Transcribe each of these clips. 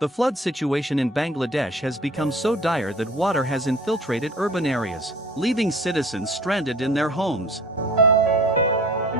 The flood situation in Bangladesh has become so dire that water has infiltrated urban areas, leaving citizens stranded in their homes.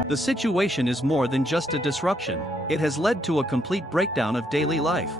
The situation is more than just a disruption, it has led to a complete breakdown of daily life.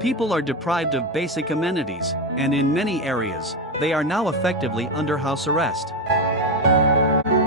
People are deprived of basic amenities, and in many areas, they are now effectively under house arrest.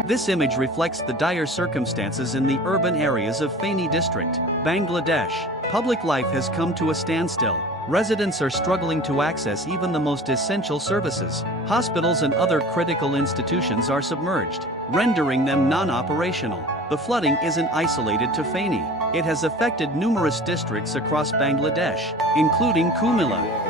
This image reflects the dire circumstances in the urban areas of Feni district, Bangladesh. Public life has come to a standstill. Residents are struggling to access even the most essential services. Hospitals and other critical institutions are submerged, rendering them non-operational. The flooding isn't isolated to Feni. It has affected numerous districts across Bangladesh, including Cumilla,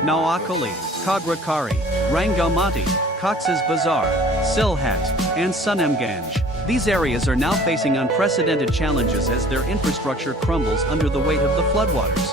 Noakhali, Kagrakari, Rangamati, Cox's Bazar, Sylhet, and Sunamganj. These areas are now facing unprecedented challenges as their infrastructure crumbles under the weight of the floodwaters.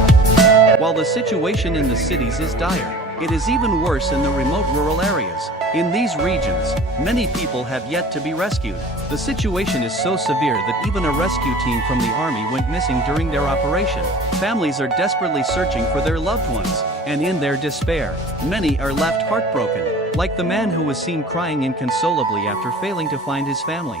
While the situation in the cities is dire, it is even worse in the remote rural areas. In these regions, many people have yet to be rescued. The situation is so severe that even a rescue team from the army went missing during their operation. Families are desperately searching for their loved ones, and in their despair, many are left heartbroken, like the man who was seen crying inconsolably after failing to find his family.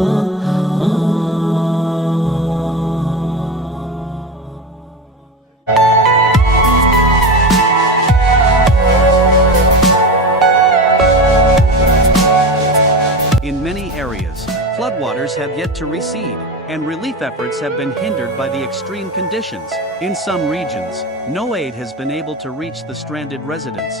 In many areas, floodwaters have yet to recede, and relief efforts have been hindered by the extreme conditions. In some regions, no aid has been able to reach the stranded residents.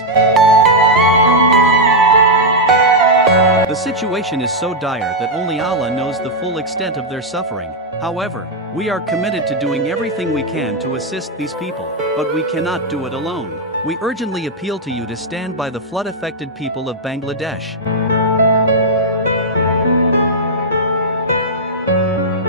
The situation is so dire that only Allah knows the full extent of their suffering. However, we are committed to doing everything we can to assist these people, but we cannot do it alone. We urgently appeal to you to stand by the flood-affected people of Bangladesh.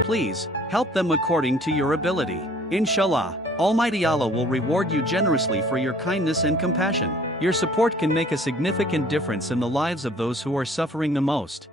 Please, help them according to your ability. Inshallah, Almighty Allah will reward you generously for your kindness and compassion. Your support can make a significant difference in the lives of those who are suffering the most.